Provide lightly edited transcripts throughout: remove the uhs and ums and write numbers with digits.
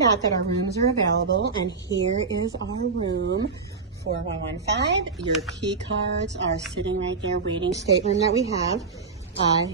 found out that our rooms are available, and here is our room, 4115. Your key cards are sitting right there waiting. Stateroom that we have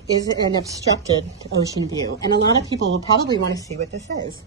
is an obstructed ocean view, and a lot of people will probably want to see what this is.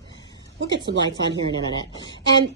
We'll get some lights on here in a minute. And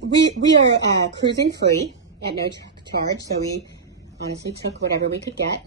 we are cruising free at no charge, so we honestly took whatever we could get.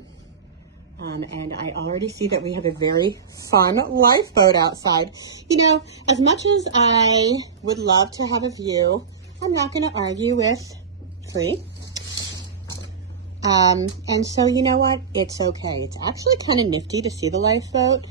And I already see that we have a very fun lifeboat outside. You know, as much as I would love to have a view, I'm not going to argue with free. And so, you know what? It's okay. It's actually kind of nifty to see the lifeboat,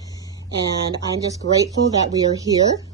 and I'm just grateful that we are here.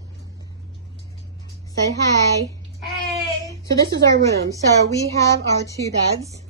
Say hi. Hey. So this is our room. So we have our 2 beds.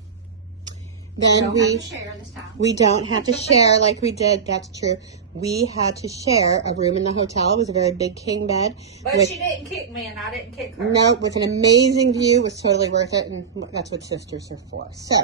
Then We don't have to share this time. We don't have to share like we did. That's true. We had to share a room in the hotel. It was a very big king bed. But she didn't kick me and I didn't kick her. No, with an amazing view. It was totally worth it, and that's what sisters are for. So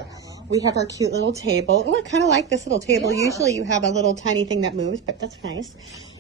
we have our cute little table. Oh, I kind of like this little table. Yeah. Usually you have a little tiny thing that moves, but that's nice.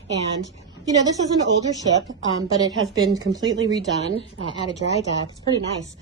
And you know, this is an older ship, but it has been completely redone at a dry dock. It's pretty nice.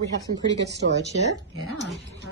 We have some pretty good storage here. Yeah.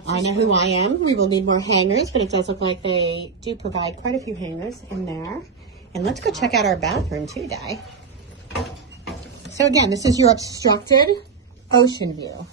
I know who I am. We will need more hangers, but it does look like they do provide quite a few hangers in there. And let's go check out our bathroom too, Di. So again, this is your obstructed ocean view.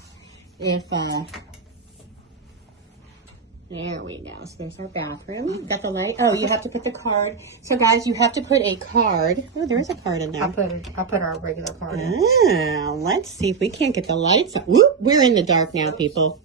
There we go. So there's our bathroom. Got the light. Oh, you have to put the card. So guys, you have to put a card. Oh, there is a card in there. I'll put our regular card in. Ah, let's see if we can't get the lights on. Whoop, we're in the dark now, people.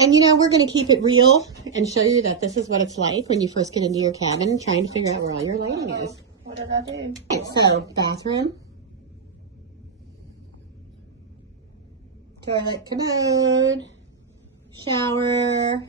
And you know, we're going to keep it real and show you that this is what it's like when you first get into your cabin trying to figure out where all your lighting is. What did I do? Okay, so bathroom. Toilet commode. Shower.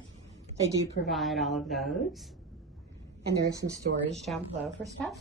They do provide all of those. And there is some storage down below for stuff.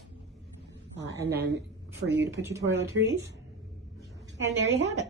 And then for you to put your toiletries. And there you have it.